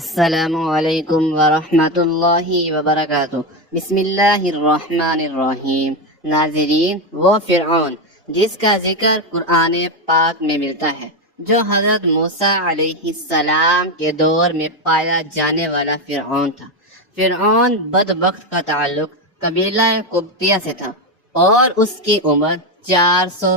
السلام علیکم ورحمۃ اللہ وبرکاتہ۔ بسم اللہ الرحمن الرحیم۔ ناظرین، وہ فرعون جس کا ذکر قرآن پاک میں ملتا ہے، جو حضرت موسیٰ علیہ السلام کے دور میں پایا جانے والا فرعون تھا۔ فرعون بدبخت کا تعلق قبیلہ قبطیہ سے تھا اور اس کی عمر 400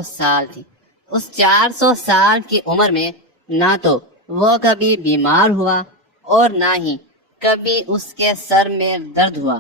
سال تھی۔ اس 400 سال کی عمر میں نہ تو وہ کبھی بیمار ہوا اور نہ ہی کبھی اس کے سر میں درد ہوا،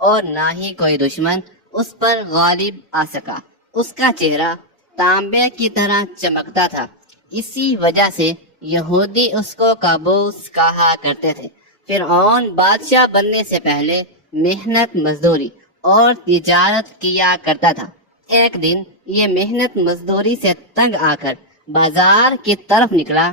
اور نہ ہی کوئی دشمن اس پر غالب آ سکا۔ اس کا چہرہ تانبے کی طرح چمکتا تھا، اسی وجہ سے یہودی اس کو قابوس کہا کرتے تھے۔ فرعون بادشاہ بننے سے پہلے محنت مزدوری اور تجارت کیا کرتا تھا۔ ایک دن یہ محنت مزدوری سے تنگ آ کر بازار کی طرف نکلا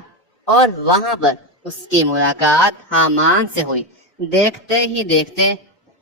اور وہاں پر اس کی ملاقات حامان سے ہوئی۔ دیکھتے ہی دیکھتے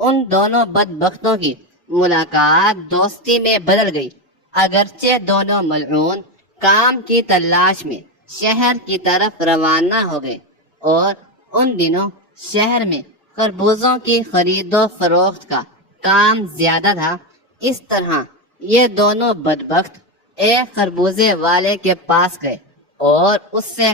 ان دونوں بدبختوں کی ملاقات دوستی میں بدل گئی۔ اگرچہ دونوں ملعون کام کی تلاش میں شہر کی طرف روانہ ہو گئے، اور ان دنوں شہر میں خربوزوں کی خرید و فروخت کا کام زیادہ تھا۔ اس طرح یہ دونوں بدبخت ایک خربوزے والے کے پاس گئے اور اس سے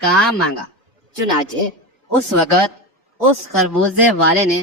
کام مانگا۔ چنانچہ اس وقت اس خربوزے والے نے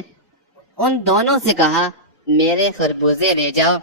ان دونوں سے کہا، میرے خربوزے لے جاؤ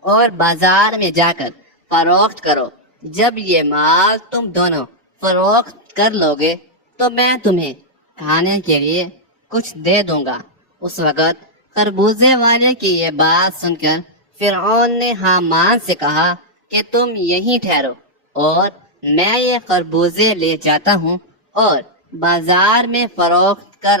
اور بازار میں جا کر فروخت کرو۔ جب یہ مال تم دونوں فروخت کر لو گے تو میں تمہیں کھانے کے لیے کچھ دے دوں گا۔ اس وقت خربوزے والے کی یہ بات سن کر فرعون نے حامان سے کہا کہ تم یہیں ٹھہرو اور میں یہ خربوزے لے جاتا ہوں اور بازار میں فروخت کر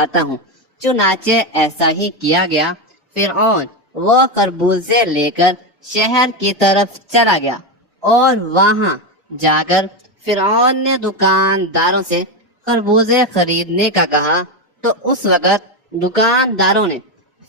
آتا ہوں۔ چنانچہ ایسا ہی کیا گیا۔ فرعون وہ خربوزے لے کر شہر کی طرف چلا گیا، اور وہاں جا کر فرعون نے دکانداروں سے خربوزے خریدنے کا کہا۔ تو اس وقت دکانداروں نے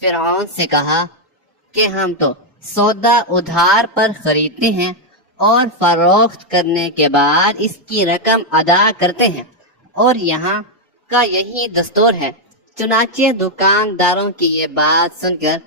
فرعون سے کہا کہ ہم تو سودا ادھار پر خریدتے ہیں اور فروخت کرنے کے بعد اس کی رقم ادا کرتے ہیں، اور یہاں کا یہی دستور ہے۔ چنانچہ دکانداروں کی یہ بات سن کر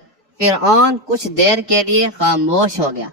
فرعون کچھ دیر کے لیے خاموش ہو گیا،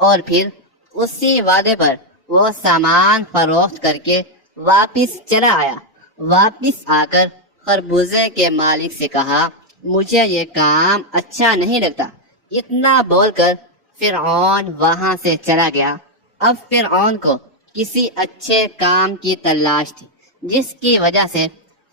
اور پھر اسی وعدے پر وہ سامان فروخت کر کے واپس چلا آیا۔ واپس آ کر خربوزے کے مالک سے کہا، مجھے یہ کام اچھا نہیں لگتا۔ اتنا بول کر فرعون وہاں سے چلا گیا۔ اب فرعون کو کسی اچھے کام کی تلاش تھی، جس کی وجہ سے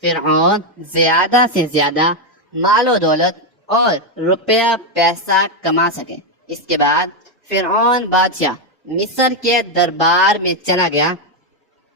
فرعون زیادہ سے زیادہ مال و دولت اور روپیہ پیسہ کما سکے۔ اس کے بعد فرعون بادشاہ مصر کے دربار میں چلا گیا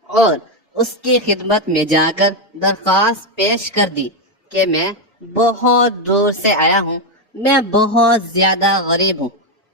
اور اس کی خدمت میں جا کر درخواست پیش کر دی کہ میں بہت دور سے آیا ہوں، میں بہت زیادہ غریب ہوں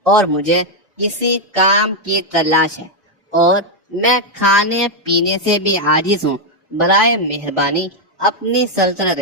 اور مجھے کسی کام کی تلاش ہے، اور میں کھانے پینے سے بھی عاجز ہوں۔ برائے مہربانی اپنی سلطنت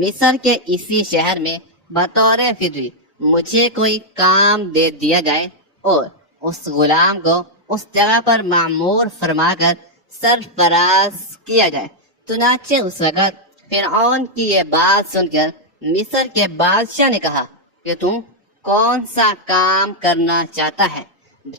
مصر کے اسی شہر میں بطور فدوی مجھے کوئی کام دے دیا جائے، اور اس غلام کو اس جگہ پر معمور فرما کر سرفراز کیا جائے۔ چنانچہ اس وقت فرعون کی یہ بات سن کر مصر کے بادشاہ نے کہا کہ تم کون سا کام کرنا چاہتا ہے؟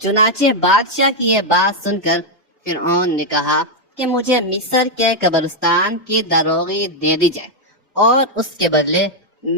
چنانچہ بادشاہ کی یہ بات سن کر فرعون نے کہا کہ مجھے مصر کے قبرستان کی داروغی دے دی جائے، اور اس کے بدلے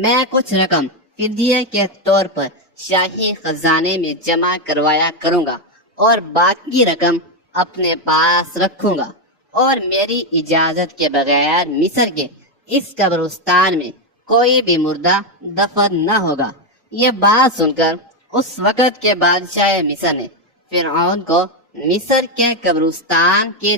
میں کچھ رقم فدیے کے طور پر شاہی خزانے میں جمع کروایا کروں گا، اور باقی رقم اپنے پاس رکھوں گا، اور میری اجازت کے بغیر مصر کے اس قبرستان میں کوئی بھی مردہ دفن نہ ہوگا۔ یہ بات سن کر اس وقت کے بادشاہ مصر نے فرعون کو مصر کے قبرستان کی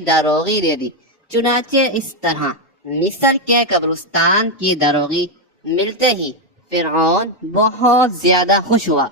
داروغی دے دی۔ چنانچہ اس طرح مصر کے قبرستان کی داروغی ملتے ہی فرعون بہت زیادہ خوش ہوا،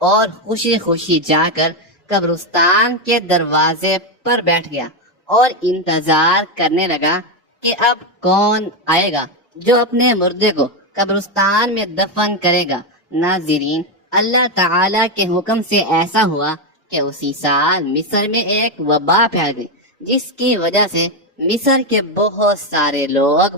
اور خوشی خوشی جا کر قبرستان کے دروازے پر بیٹھ گیا اور انتظار کرنے لگا کہ اب کون آئے گا جو اپنے مردے کو قبرستان میں دفن کرے گا۔ ناظرین، اللہ تعالی کے حکم سے ایسا ہوا کہ اسی سال مصر میں ایک وبا پھیل گئی، جس کی وجہ سے مصر کے بہت سارے لوگ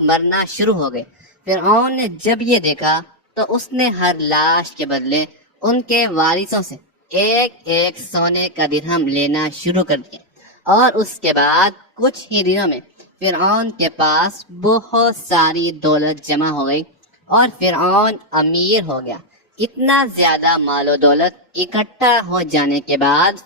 مرنا شروع ہو گئے۔ فرعون نے جب یہ دیکھا تو اس نے ہر لاش کے بدلے ان کے وارثوں سے ایک ایک سونے کا درہم لینا شروع کر دیا، اور اس کے بعد کچھ ہی دنوں میں فرعون کے پاس بہت ساری دولت جمع ہو گئی اور فرعون امیر ہو گیا۔ اتنا زیادہ مال و دولت اکٹھا ہو جانے کے بعد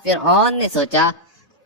فرعون نے سوچا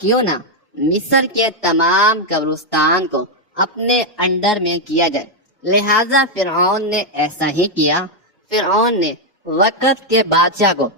کیوں نہ مصر کے تمام قبرستان کو اپنے انڈر میں کیا جائے، لہذا فرعون نے ایسا ہی کیا۔ فرعون نے وقت کے بادشاہ کو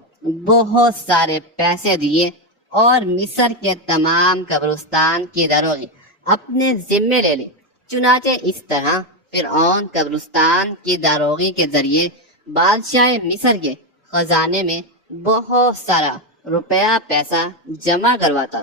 بہت سارے پیسے دیے اور مصر کے تمام قبرستان کی داروغی اپنے ذمے لے لی۔ چنانچہ اس طرح فرعون قبرستان کی داروغی کے ذریعے بادشاہ مصر کے خزانے میں بہت سارا روپیہ پیسہ جمع کرواتا،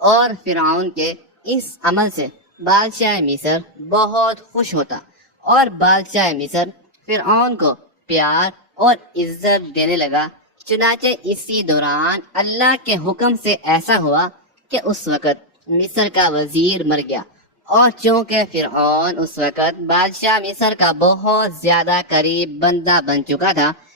اور فرعون کے اس عمل سے بادشاہ مصر بہت خوش ہوتا، اور بادشاہ مصر فرعون کو پیار اور عزت دینے لگا۔ چنانچہ اسی دوران اللہ کے حکم سے ایسا ہوا کہ اس وقت مصر کا وزیر مر گیا، اور چونکہ فرعون اس وقت بادشاہ مصر کا بہت زیادہ قریب بندہ بن چکا تھا،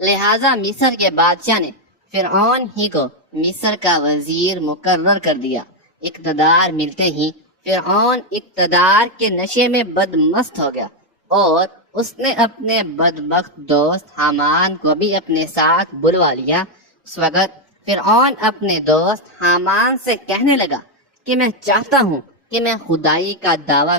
لہذا مصر کے بادشاہ نے فرعون ہی کو مصر کا وزیر مقرر کر دیا۔ اقتدار ملتے ہی فرعون اقتدار کے نشے میں بدمست ہو گیا، اور اس نے اپنے بدبخت دوست حامان کو بھی اپنے ساتھ بلوا لیا۔ اس وقت فرعون اپنے دوست حامان سے کہنے لگا کہ میں چاہتا ہوں کہ میں خدائی کا دعویٰ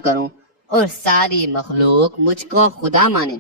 کروں اور ساری مخلوق مجھ کو خدا مانے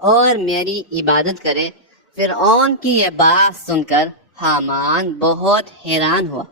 اور میری عبادت کرے۔ فرعون کی یہ بات سن کر حامان بہت حیران ہوا،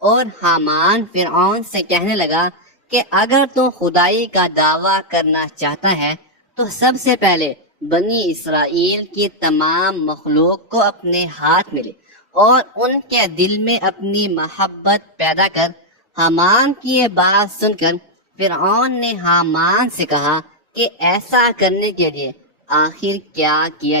اور حامان فرعون سے کہنے لگا کہ اگر تو خدائی کا دعویٰ کرنا چاہتا ہے تو سب سے پہلے بنی اسرائیل کی تمام مخلوق کو اپنے ہاتھ میں لے اور ان کے دل میں اپنی محبت پیدا کر۔ حامان کی یہ بات سن کر فرعون نے حامان سے کہا کہ ایسا کرنے کے لیے آخر کیا کیا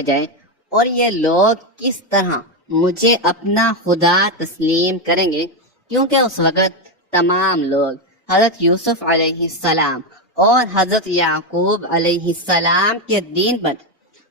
جائے، اور یہ لوگ کس طرح مجھے اپنا خدا تسلیم کریں گے، کیونکہ اس وقت تمام لوگ حضرت یوسف علیہ السلام اور حضرت یعقوب علیہ السلام کے دین پر،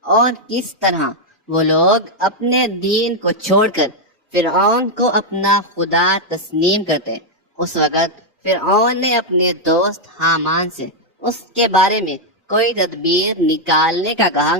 اور کس طرح وہ لوگ اپنے دین کو چھوڑ کر فرعون کو اپنا خدا تسلیم کرتے۔ اس وقت فرعون نے اپنے دوست حامان سے اس کے بارے میں کوئی تدبیر نکالنے کا کہا۔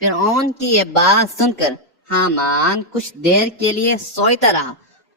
فرعون کی یہ بات سن کر حامان کچھ دیر کے لیے سوچتا رہا،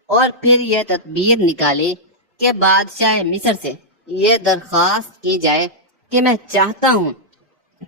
اور پھر یہ تدبیر نکالی کہ بادشاہ مصر سے یہ درخواست کی جائے کہ میں چاہتا ہوں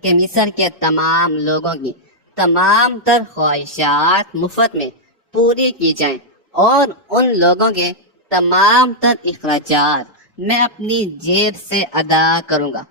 کہ مصر کے تمام لوگوں کی تمام تر خواہشات مفت میں پوری کی جائیں، اور ان لوگوں کے تمام تر اخراجات میں اپنی جیب سے ادا کروں گا،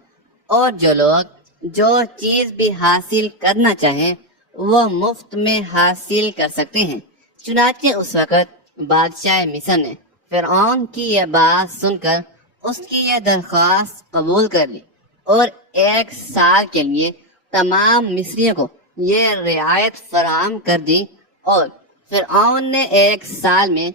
اور جو لوگ جو چیز بھی حاصل کرنا چاہیں وہ مفت میں حاصل کر سکتے ہیں۔ چنانچہ اس وقت بادشاہ مصر نے فرعون کی یہ بات سن کر اس کی یہ درخواست قبول کر لی، اور 1 سال کے لیے تمام مصریوں کو یہ رعایت فراہم کر دی، اور فرعون نے 1 سال میں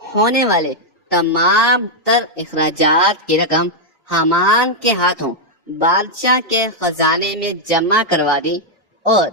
ہونے والے تمام تر اخراجات کی رقم حامان کے ہاتھوں بادشاہ کے خزانے میں جمع کروا دی، اور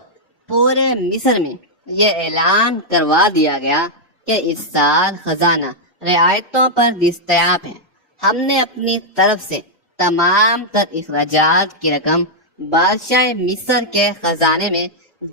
پورے مصر میں یہ اعلان کروا دیا گیا کہ اس سال خزانہ رعایتوں پر دستیاب ہے۔ ہم نے اپنی طرف سے تمام تر اخراجات کی رقم بادشاہ مصر کے خزانے میں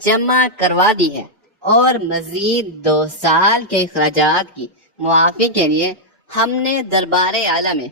جمع کروا دی ہے، اور مزید 2 سال کے اخراجات کی معافی کے لیے ہم نے دربار اعلیٰ میں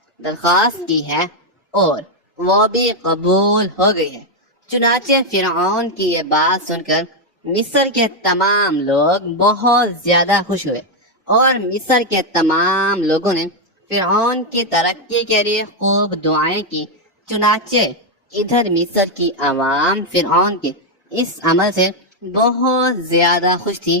درخواست کی ہے، اور وہ بھی قبول ہو گئی ہے۔ چنانچہ فرعون کی یہ بات سن کر مصر کے تمام لوگ بہت زیادہ خوش ہوئے، اور مصر کے تمام لوگوں نے فرعون کی ترقی کے لیے خوب دعائیں کی۔ چنانچہ ادھر مصر کی عوام فرعون کے اس عمل سے بہت زیادہ خوش تھی،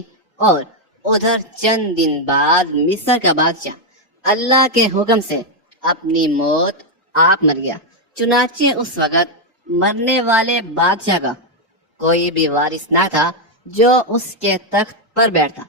اور ادھر چند دن بعد مصر کا بادشاہ اللہ کے حکم سے اپنی موت آپ مر گیا۔ چنانچہ اس وقت مرنے والے بادشاہ کا کوئی بھی وارث نہ تھا جو اس کے تخت پر بیٹھتا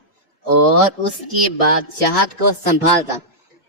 اور اس کی بادشاہت کو سنبھالتا۔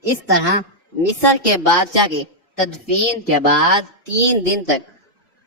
اس طرح مصر کے بادشاہ کی تدفین کے بعد 3 دن تک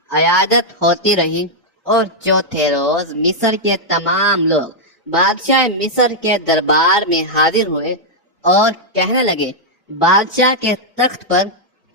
عیادت ہوتی رہی، اور چوتھے روز مصر کے تمام لوگ بادشاہ مصر کے دربار میں حاضر ہوئے اور کہنے لگے، بادشاہ کے تخت پر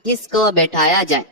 کس کو بٹھایا جائے،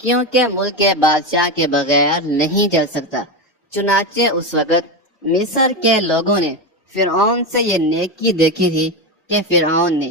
کیونکہ ملک کے بادشاہ کے بغیر نہیں چل سکتا۔ چنانچہ اس وقت مصر کے لوگوں نے فرعون سے یہ نیکی دیکھی تھی کہ فرعون نے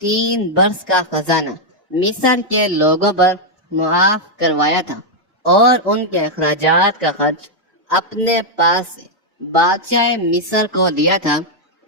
3 برس کا خزانہ مصر کے لوگوں پر معاف کروایا تھا، اور ان کے اخراجات کا خرچ اپنے پاس سے بادشاہ مصر کو دیا تھا۔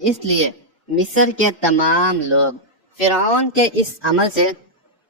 اس لیے مصر کے تمام لوگ فرعون کے اس عمل سے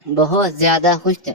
بہت زیادہ خوش تھے۔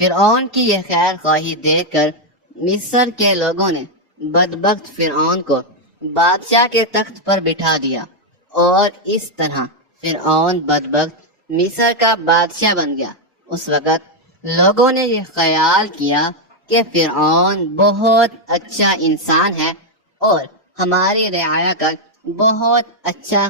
فرعون کی یہ خیر خواہی دیکھ کر مصر کے لوگوں نے بدبخت فرعون کو بادشاہ کے تخت پر بٹھا دیا، اور اس طرح فرعون بدبخت مصر کا بادشاہ بن گیا۔ اس وقت لوگوں نے یہ خیال کیا کہ فرعون بہت اچھا انسان ہے اور ہماری رعایا کا بہت اچھا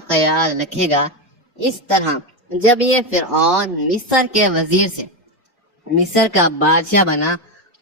خیال رکھے گا۔ اس طرح جب یہ فرعون مصر کے وزیر سے مصر کا بادشاہ بنا،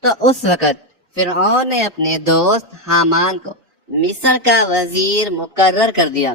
تو اس وقت فرعون نے اپنے دوست حامان کو مصر کا وزیر مقرر کر دیا۔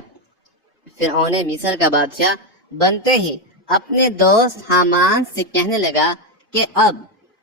فرعون مصر کا بادشاہ بنتے ہی اپنے دوست حامان سے کہنے لگا کہ اب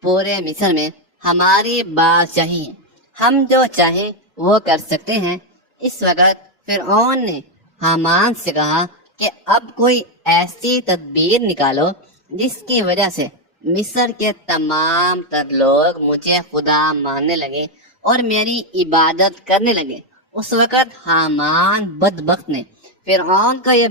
پورے مصر میں ہماری بادشاہی ہے، ہم جو چاہیں وہ کر سکتے ہیں۔ اس وقت فرعون نے حامان سے کہا کہ اب کوئی ایسی تدبیر نکالو جس کی وجہ سے مصر کے تمام تر لوگ مجھے خدا ماننے لگے اور میری عبادت کرنے لگے۔ اس وقت حامان بدبخت نے فرعون کو یہ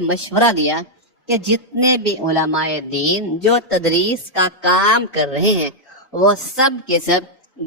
مشورہ دیا کہ جتنے بھی علماء دین جو تدریس کا کام کر رہے ہیں، وہ سب کے سب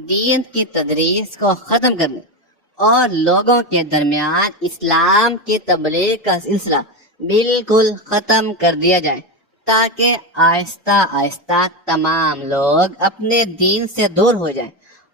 دین کی تدریس کو ختم کر دیں اور لوگوں کے درمیان اسلام کی تبلیغ کا سلسلہ بالکل ختم کر دیا جائے، تاکہ آہستہ آہستہ تمام لوگ اپنے دین سے دور ہو جائیں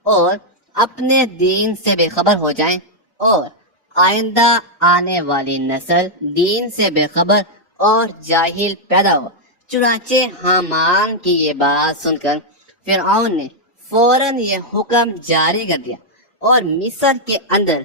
اور اپنے دین سے بے خبر ہو جائیں، اور آئندہ آنے والی نسل دین سے بے خبر اور جاہل پیدا ہو۔ چنانچہ حامان کی یہ بات سن کر فرعون نے فوراً یہ حکم جاری کر دیا، اور مصر کے اندر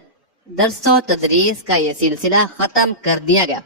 درس و تدریس کا یہ سلسلہ ختم کر دیا گیا،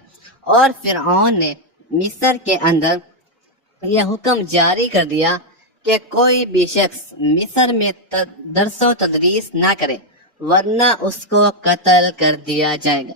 اور فرعون نے مصر کے اندر یہ حکم جاری کر دیا کہ کوئی بھی شخص مصر میں درس و تدریس نہ کرے، ورنہ اس کو قتل کر دیا جائے گا۔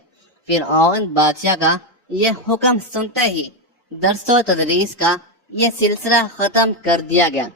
فرعون بادشاہ کا یہ حکم سنتے ہی درس و تدریس کا یہ سلسلہ ختم کر دیا گیا،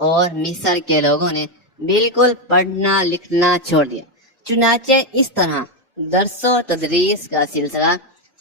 اور مصر کے لوگوں نے بالکل پڑھنا لکھنا چھوڑ دیا۔ چنانچہ اس طرح درس و تدریس کا سلسلہ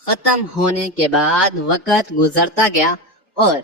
ختم ہونے کے بعد وقت گزرتا گیا، اور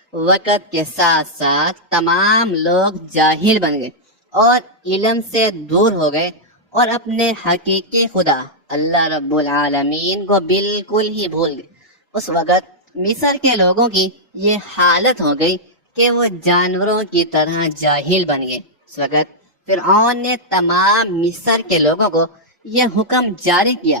وقت کے ساتھ ساتھ تمام لوگ جاہل بن گئے اور علم سے دور ہو گئے، اور اپنے حقیقی خدا اللہ رب العالمین کو بالکل ہی بھول گئے۔ اس وقت مصر کے لوگوں کی یہ حالت ہو گئی کہ وہ جانوروں کی طرح جاہل بن گئے۔ اس وقت فرعون نے تمام مصر کے لوگوں کو یہ حکم جاری کیا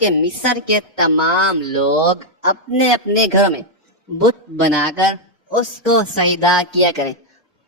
کہ مصر کے تمام لوگ اپنے اپنے گھروں میں بت بنا کر اس کو سجدہ کیا کریں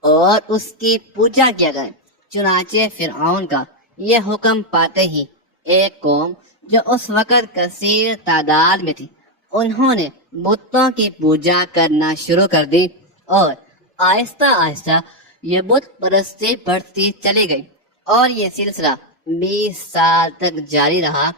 اور اس کی پوجا کیا کریں۔ چنانچہ فرعون کا یہ حکم پاتے ہی ایک قوم جو اس وقت کثیر تعداد میں تھی، انہوں نے بتوں کی پوجا کرنا شروع کر دی، اور آہستہ آہستہ یہ بت پرستی بڑھتی چلی گئی، اور یہ سلسلہ 20 سال تک جاری رہا۔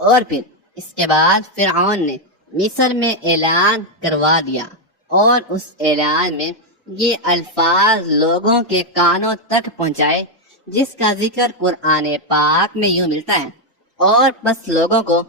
اور پھر اس کے بعد فرعون نے مصر میں اعلان کروا دیا، اور اس اعلان میں یہ الفاظ لوگوں کے کانوں تک پہنچائے جس کا ذکر قرآن پاک میں یوں ملتا ہے۔ اور بس لوگوں کو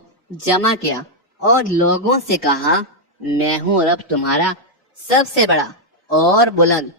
جمع کیا اور لوگوں سے کہا، میں ہوں رب تمہارا سب سے بڑا اور بلند۔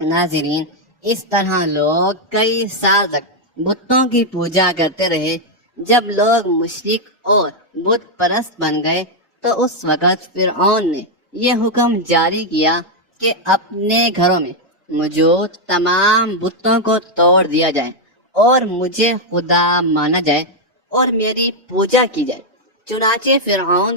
ناظرین، اس طرح لوگ کئی سال تک بتوں کی پوجا کرتے رہے۔ جب لوگ مشرک اور بت پرست بن گئے تو اس وقت فرعون نے یہ حکم جاری کیا کہ اپنے گھروں میں موجود تمام بتوں کو توڑ دیا جائے اور مجھے خدا مانا جائے اور میری پوجا کی جائے۔ چنانچہ فرعون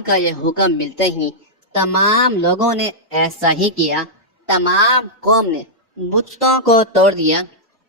کا یہ حکم ملتے ہی تمام لوگوں نے ایسا ہی کیا۔ تمام قوم نے بتوں کو توڑ دیا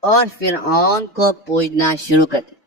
اور فرعون کو پوجنا شروع کر دیا،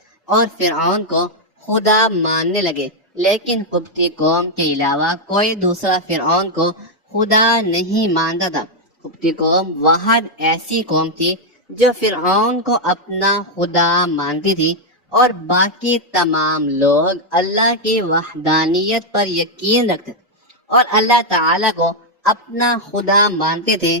اور فرعون کو خدا ماننے لگے، لیکن قبطی قوم کے علاوہ کوئی دوسرا فرعون کو خدا نہیں مانتا تھا۔ قبطی قوم واحد ایسی قوم تھی جو فرعون کو اپنا خدا مانتی تھی، اور باقی تمام لوگ اللہ کی وحدانیت پر یقین رکھتے تھے اور اللہ تعالیٰ کو اپنا خدا مانتے تھے۔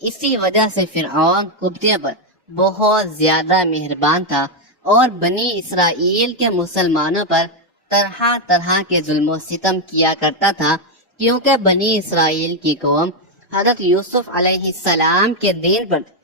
اسی وجہ سے فرعون قبطیوں پر بہت زیادہ مہربان تھا اور بنی اسرائیل کے مسلمانوں پر طرح طرح کے ظلم و ستم کیا کرتا تھا، کیونکہ بنی اسرائیل کی قوم حضرت یوسف علیہ السلام کے دین پر تھی۔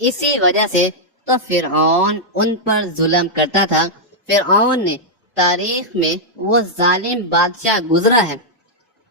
اسی وجہ سے تو فرعون ان پر ظلم کرتا تھا۔ فرعون نے تاریخ میں وہ ظالم بادشاہ گزرا ہے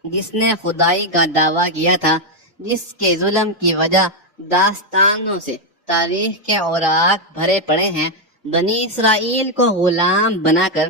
جس نے خدائی کا دعویٰ کیا تھا، جس کے ظلم کی وجہ داستانوں سے تاریخ کے اوراق بھرے پڑے ہیں۔ بنی اسرائیل کو غلام بنا کر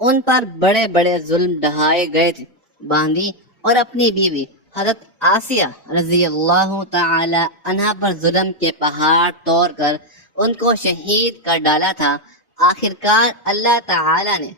ان پر بڑے بڑے ظلم ڈھائے گئے تھے۔ باندی اور اپنی بیوی حضرت آسیہ رضی اللہ تعالی عنہا پر ظلم کے پہاڑ توڑ کر ان کو شہید کر ڈالا تھا۔ آخرکار اللہ تعالی نے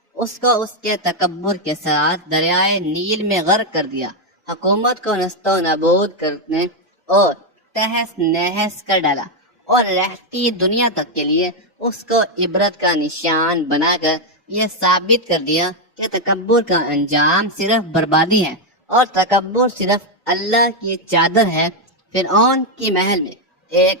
اس کو اس کے تکبر کے ساتھ دریائے نیل میں غرق کر دیا، حکومت کو نست و نابود کرنے اور تہس نہس کر ڈالا، اور رہتی دنیا تک کے لیے اس کو عبرت کا نشان بنا کر یہ ثابت کر دیا کہ تکبر کا انجام صرف بربادی ہے، اور تکبر صرف اللہ کی چادر ہے۔ فرعون کی محل میں ایک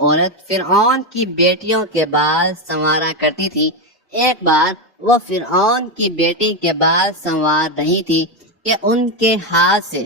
عورت فرعون کی بیٹیوں کے بال سنوارا کرتی تھی۔ ایک بار وہ فرعون کی بیٹی کے بال سنوار رہی تھی کہ ان کے ہاتھ سے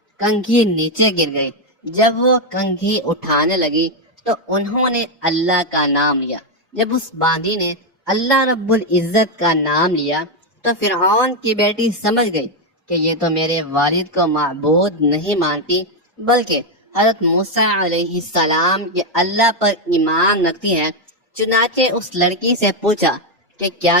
کنگھی نیچے گر گئی۔ جب وہ کنگھی اٹھانے لگی تو انہوں نے اللہ کا نام لیا۔ جب اس باندی نے اللہ رب العزت کا نام لیا تو فرعون کی بیٹی سمجھ گئی کہ یہ تو میرے والد کو معبود نہیں مانتی بلکہ حضرت موسیٰ علیہ السلام کے اللہ پر ایمان رکھتی ہے۔ چنانچہ اس لڑکی سے پوچھا کہ کیا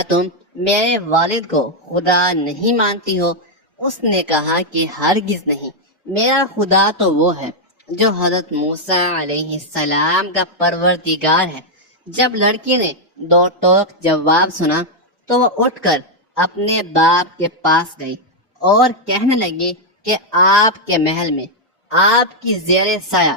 تم میرے والد کو خدا نہیں مانتی ہو؟ اس نے کہا کہ ہرگز نہیں، میرا خدا تو وہ ہے جو حضرت موسیٰ علیہ السلام کا پروردگار ہے۔ جب لڑکی نے دو ٹوک جواب سنا تو وہ اٹھ کر اپنے باپ کے پاس گئی اور کہنے لگی کہ آپ کے محل میں آپ کی زیر سایہ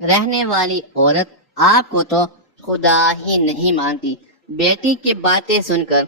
رہنے والی عورت آپ کو تو خدا ہی نہیں مانتی۔ بیٹی کی باتیں سن کر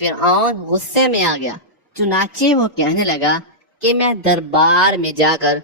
فرعون غصے میں آ گیا، چنانچہ وہ کہنے لگا کہ میں دربار میں جا کر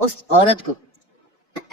اس عورت کو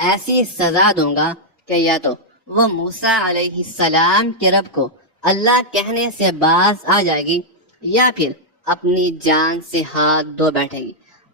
ایسی سزا دوں گا کہ یا تو وہ موسیٰ علیہ السلام کے رب کو اللہ کہنے سے باز آ جائے گی یا پھر اپنی جان سے ہاتھ دھو بیٹھے گی۔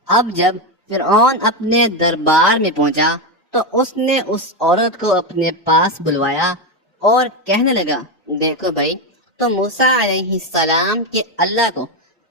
اب جب فرعون اپنے دربار میں پہنچا تو اس نے اس عورت کو اپنے پاس بلوایا اور کہنے لگا، دیکھو بھائی، تو موسیٰ علیہ السلام کے اللہ کو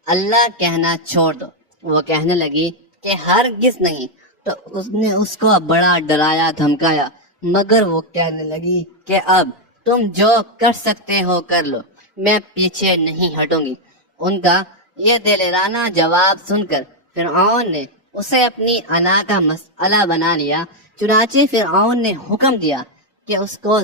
اللہ کہنا چھوڑ دو۔ وہ کہنے لگی کہ ہرگز نہیں۔ تو اس نے اس کو بڑا ڈرایا دھمکایا، مگر وہ کہنے لگی کہ اب تم جو کر سکتے ہو کر لو، میں پیچھے نہیں ہٹوں گی۔ ان کا یہ دلیرانہ جواب سن کر فرعون نے اسے اپنی انا کا مسئلہ بنا لیا۔ چنانچہ فرعون نے حکم دیا کہ اس کو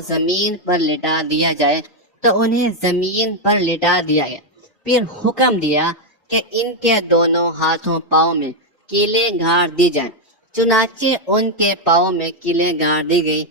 زمین پر لٹا دیا جائے، تو انہیں زمین پر لٹا دیا گیا۔ پھر حکم دیا کہ ان کے دونوں ہاتھوں پاؤں میں کیلیں گاڑ دی جائیں۔ چنانچہ ان کے پاؤں میں کیلیں گاڑ دی گئی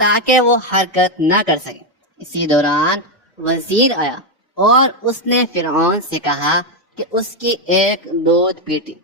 تاکہ وہ حرکت نہ کر سکے۔ اسی دوران وزیر آیا اور اس نے فرعون سے کہا کہ اس کی ایک دودھ پیتی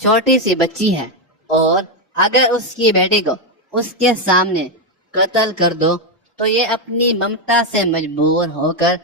چھوٹی سی بچی ہے، اور اگر اس کی بیٹی کو اس کے سامنے قتل کر دو تو یہ اپنی ممتا سے مجبور ہو کر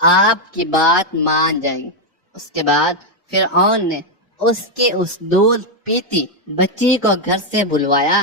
آپ کی بات مان جائے گی۔ اس کے بعد فرعون نے اس کی اس دودھ پیتی بچی کو گھر سے بلوایا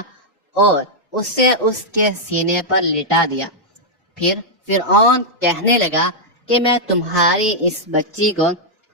اور اسے اس کے سینے پر لٹا دیا۔ پھر فرعون کہنے لگا کہ میں تمہاری اس بچی کو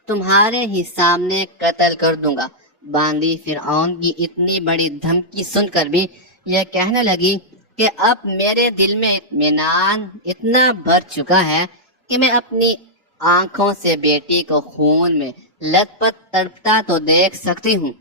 تمہارے ہی سامنے قتل کر دوں گا۔ باندی فرعون کی اتنی بڑی دھمکی سن کر بھی یہ کہنے لگی کہ اب میرے دل میں اطمینان اتنا بھر چکا ہے کہ میں اپنی آنکھوں سے بیٹی کو خون میں لت پت تڑپتا تو دیکھ سکتی ہوں،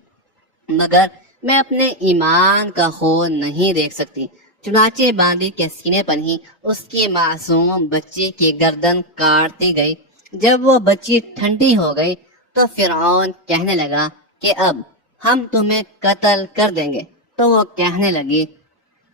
مگر میں اپنے ایمان کا خون نہیں دیکھ سکتی۔ چنانچہ باندی کے سینے پر ہی اس کی معصوم بچی کی گردن کاٹتی گئی۔ جب وہ بچی ٹھنڈی ہو گئی تو فرعون کہنے لگا کہ اب ہم تمہیں قتل کر دیں گے۔ تو وہ کہنے لگی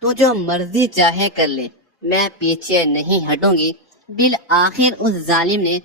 تو جو مرضی چاہے کر لے، میں پیچھے نہیں ہٹوں گی۔ بالآخر اس ظالم نے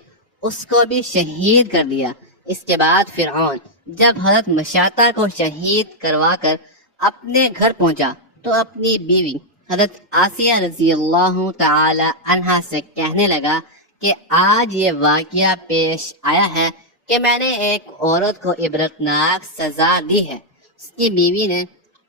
اس کو بھی شہید کر دیا۔ اس کے بعد فرعون جب حضرت مشاطہ کو شہید کروا کر اپنے گھر پہنچا تو اپنی بیوی حضرت آسیہ رضی اللہ تعالی عنہا سے کہنے لگا کہ آج یہ واقعہ پیش آیا ہے کہ میں نے ایک عورت کو عبرتناک سزا دی ہے۔ اس کی بیوی نے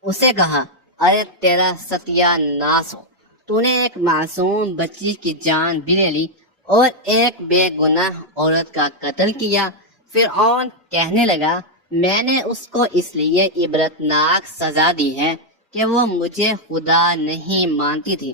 اسے کہا ارے تیرا ستیہ ناس ہو، تو نے ایک معصوم بچی کی جان بھی لے لی اور ایک بے گناہ عورت کا قتل کیا۔ فرعون کہنے لگا میں نے اس کو اس لیے عبرتناک سزا دی ہے کہ وہ مجھے خدا نہیں مانتی تھی۔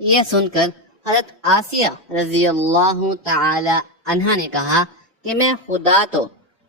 یہ سن کر حضرت آسیہ رضی اللہ تعالی عنہا نے کہا کہ میں خدا تو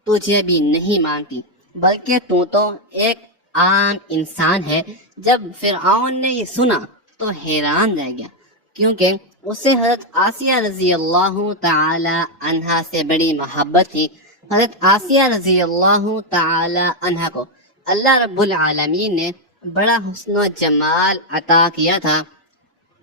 تجھے بھی نہیں مانتی، بلکہ تو ایک عام انسان ہے۔ جب فرعون نے یہ سنا تو حیران رہ گیا، کیونکہ اسے حضرت آسیہ رضی اللہ تعالی عنہا سے بڑی محبت تھی۔ حضرت آسیہ رضی اللہ تعالی عنہا کو اللہ رب العالمین نے بڑا حسن و جمال عطا کیا تھا۔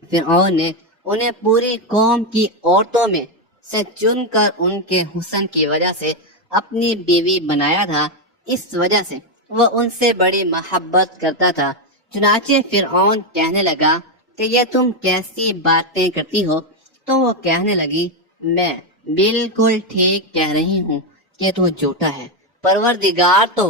فرعون نے انہیں پوری قوم کی عورتوں میں سے چن کر ان کے حسن کی وجہ سے اپنی بیوی بنایا تھا۔ اس وجہ سے وہ ان سے بڑی محبت کرتا تھا۔ چنانچہ فرعون کہنے لگا کہ یہ تم کیسی باتیں کرتی ہو؟ تو وہ کہنے لگی میں بالکل ٹھیک کہہ رہی ہوں کہ تو جھوٹا ہے۔ پروردگار تو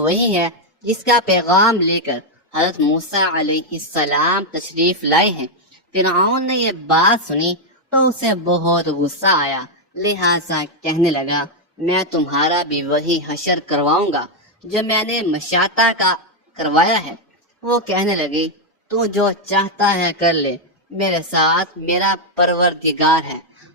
وہی ہے جس کا پیغام لے کر حضرت موسیٰ علیہ السلام تشریف لائے ہیں۔ فرعون نے یہ بات سنی تو اسے بہت غصہ آیا، لہٰذا کہنے لگا میں تمہارا بھی وہی حشر کرواؤں گا جو میں نے مشاطہ کا کروایا ہے۔ وہ کہنے لگی تو جو چاہتا ہے کر لے، میرے ساتھ میرا پروردگار ہے۔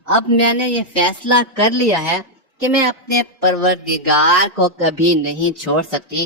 اب میں نے یہ فیصلہ کر لیا ہے کہ میں اپنے پروردگار کو کبھی نہیں چھوڑ سکتی،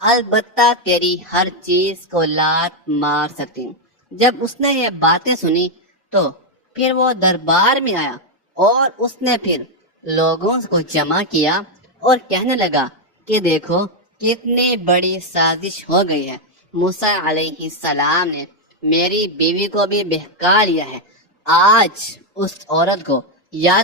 البتہ تیری ہر چیز کو لات مار سکتی ہوں۔ جب اس نے یہ باتیں سنی تو پھر وہ دربار میں آیا اور اس نے پھر لوگوں کو جمع کیا اور کہنے لگا کہ دیکھو کتنی بڑی سازش ہو گئی ہے۔ موسیٰ علیہ السلام نے میری بیوی کو بھی بہکا لیا ہے۔ آج اس عورت کو یا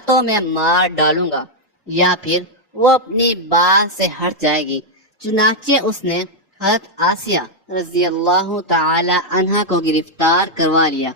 تو میں مار ڈالوں گا یا پھر وہ اپنی بات سے ہٹ جائے گی۔ چنانچہ اس نے حضرت آسیہ رضی اللہ تعالی عنہا کو گرفتار کروا لیا،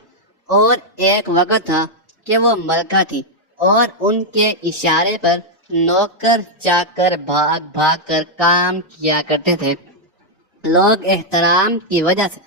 اور ایک وقت تھا کہ وہ ملکہ تھی اور ان کے اشارے پر نوکر چاکر بھاگ بھاگ کر کام کیا کرتے تھے۔ لوگ احترام کی وجہ سے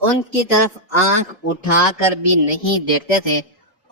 ان کی طرف آنکھ اٹھا کر بھی نہیں دیکھتے تھے،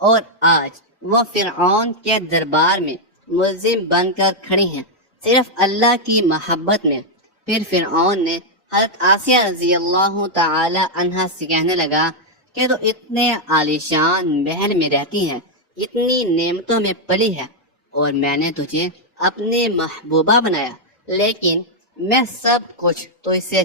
اور آج وہ فرعون کے دربار میں ملزم بن کر کھڑی ہیں صرف اللہ کی محبت میں۔ پھر فرعون نے حضرت آسیہ رضی اللہ تعالی عنہا سے کہنے لگا کہ تو اتنے عالیشان محل میں رہتی ہے، اتنی نعمتوں میں پلی ہے، اور میں نے تجھے اپنی محبوبہ بنایا، لیکن میں سب کچھ تو اسے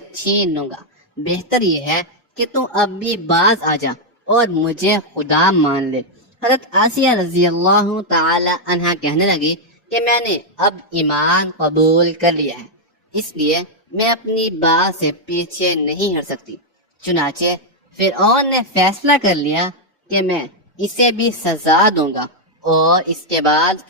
چھین لوں گا۔ بہتر یہ ہے کہ تو اب بھی باز آ جا اور مجھے خدا مان لے۔ حضرت آسیہ رضی اللہ تعالی عنہا کہنے لگی کہ میں نے اب ایمان قبول کر لیا ہے، اس لیے میں اپنی بات سے پیچھے نہیں ہٹ سکتی۔ چنانچہ فرعون نے فیصلہ کر لیا کہ میں اسے بھی سزا دوں گا، اور اس کے بعد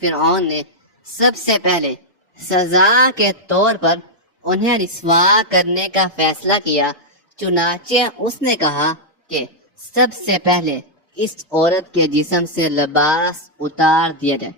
فرعون نے سب سے پہلے سزا کے طور پر انہیں رسوا کرنے کا فیصلہ کیا۔ چنانچہ اس نے کہا کہ سب سے پہلے اس عورت کے جسم سے لباس اتار دیا جائے۔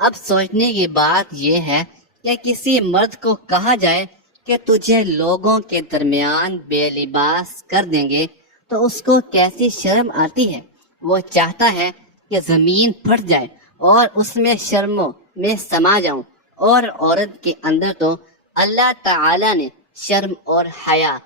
اب سوچنے کی بات یہ ہے کہ کسی مرد کو کہا جائے کہ تجھے لوگوں کے درمیان بے لباس کر دیں گے تو اس کو کیسی شرم آتی ہے۔ وہ چاہتا ہے کہ زمین پھٹ جائے اور اس میں شرموں میں سما جاؤں، اور عورت کے اندر تو اللہ تعالی نے شرم اور حیا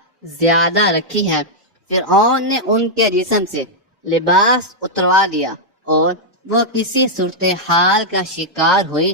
زیادہ رکھی ہے۔ فرعون نے ان کے جسم سے لباس اتروا دیا اور وہ کسی صورتحال کا شکار ہوئی۔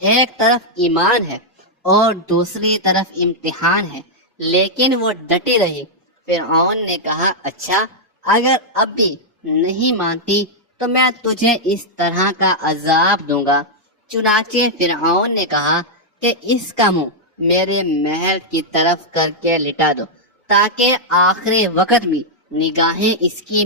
ایک طرف ایمان ہے اور دوسری طرف امتحان ہے، لیکن وہ ڈٹی رہی۔ فرعون نے کہا اچھا اگر اب بھی نہیں مانتی تو میں تجھے اس طرح کا عذاب دوں گا۔ چنانچہ فرعون نے کہا کہ اس کا منہ میرے محل کی طرف کر کے لٹا دو، تاکہ آخری وقت بھی نگاہیں اس کی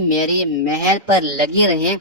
میرے محل پر لگی رہیں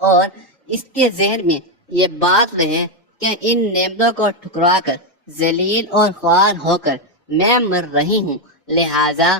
اور اس کے ذہن میں یہ بات رہے کہ ان نعمتوں کو ٹھکرا کر ذلیل اور خوار ہو کر میں مر رہی ہوں۔ لہذا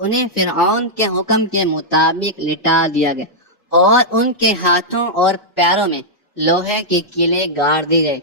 انہیں فرعون کے حکم کے مطابق لٹا دیا گیا اور ان کے ہاتھوں اور پیروں میں لوہے کی کیلیں گاڑ دی گئی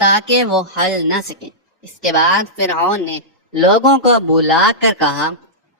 تاکہ وہ ہل نہ سکیں۔ اس کے بعد فرعون نے لوگوں کو بلا کر کہا،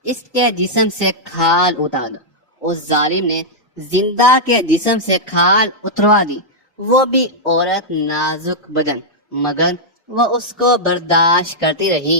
اس کے جسم سے کھال اتار دو۔ اس ظالم نے زندہ کے جسم سے کھال اتروا دی، وہ بھی عورت نازک بدن، مگر وہ اس کو برداشت کرتی رہی۔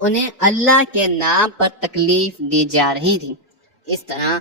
انہیں اللہ کے نام پر تکلیف دی جا رہی تھی۔ اس طرح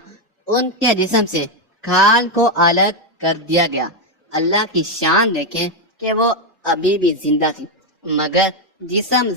ان کے جسم سے کھال کو الگ کر دیا گیا۔ اللہ کی شان دیکھیں کہ وہ ابھی بھی زندہ تھی، مگر جسم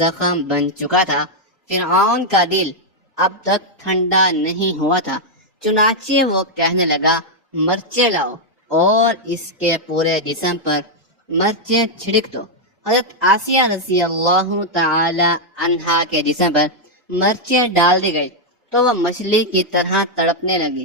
زخم بن چکا تھا۔ فرعون کا دل اب تک ٹھنڈا نہیں ہوا تھا، چنانچہ وہ کہنے لگا، مرچیں لاؤ اور اس کے پورے جسم پر مرچیں چھڑک دو۔ حضرت آسیہ رضی اللہ تعالی عنہا کے جسم پر مرچیں ڈال دی گئی تو وہ مچھلی کی طرح تڑپنے لگی۔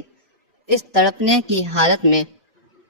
اس تڑپنے کی حالت میں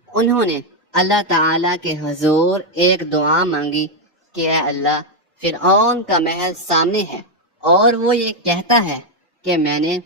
انہوں نے اللہ تعالی کے حضور ایک دعا مانگی کہ اے اللہ، فرعون کا محل سامنے ہے اور وہ یہ کہتا ہے کہ میں نے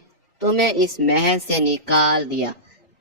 تمہیں اس محل سے نکال دیا،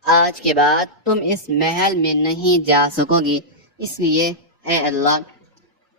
آج کے بعد تم اس محل میں نہیں جا سکو گی، اس لیے اے اللہ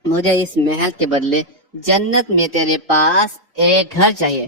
مجھے اس محل کے بدلے جنت میں تیرے پاس ایک گھر چاہیے،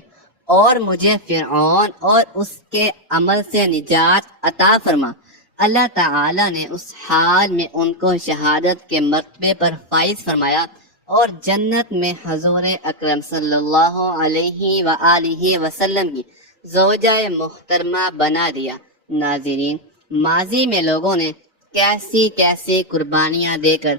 اور مجھے فرعون اور اس کے عمل سے نجات عطا فرما۔ اللہ تعالی نے اس حال میں ان کو شہادت کے مرتبے پر فائز فرمایا اور جنت میں حضور اکرم صلی اللہ علیہ وآلہ وسلم کی زوجہ محترمہ بنا دیا۔ ناظرین، ماضی میں لوگوں نے کیسی کیسی قربانیاں دے کر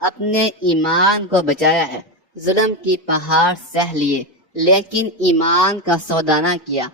اپنے ایمان کو بچایا ہے، ظلم کی پہاڑ سہ لیے لیکن ایمان کا سودا نہ کیا،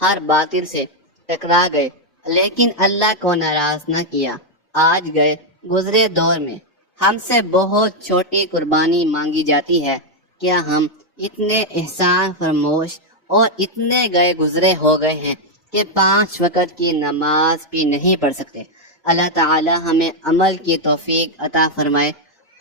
ہر باطل سے ٹکرا گئے لیکن اللہ کو ناراض نہ کیا۔ آج گئے گزرے دور میں ہم سے بہت چھوٹی قربانی مانگی جاتی ہے، کیا ہم اتنے احسان فرموش اور اتنے گئے گزرے ہو گئے ہیں کہ 5 وقت کی نماز بھی نہیں پڑھ سکتے؟ اللہ تعالی ہمیں عمل کی توفیق عطا فرمائے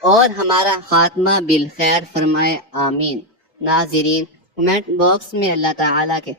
اور ہمارا خاتمہ بالخیر فرمائے، آمین۔ ناظرین، کمنٹ باکس میں اللہ تعالیٰ کے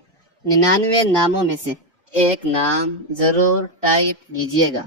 99 ناموں میں سے ایک نام ضرور ٹائپ کیجیے گا۔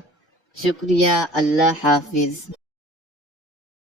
شکریہ، اللہ حافظ۔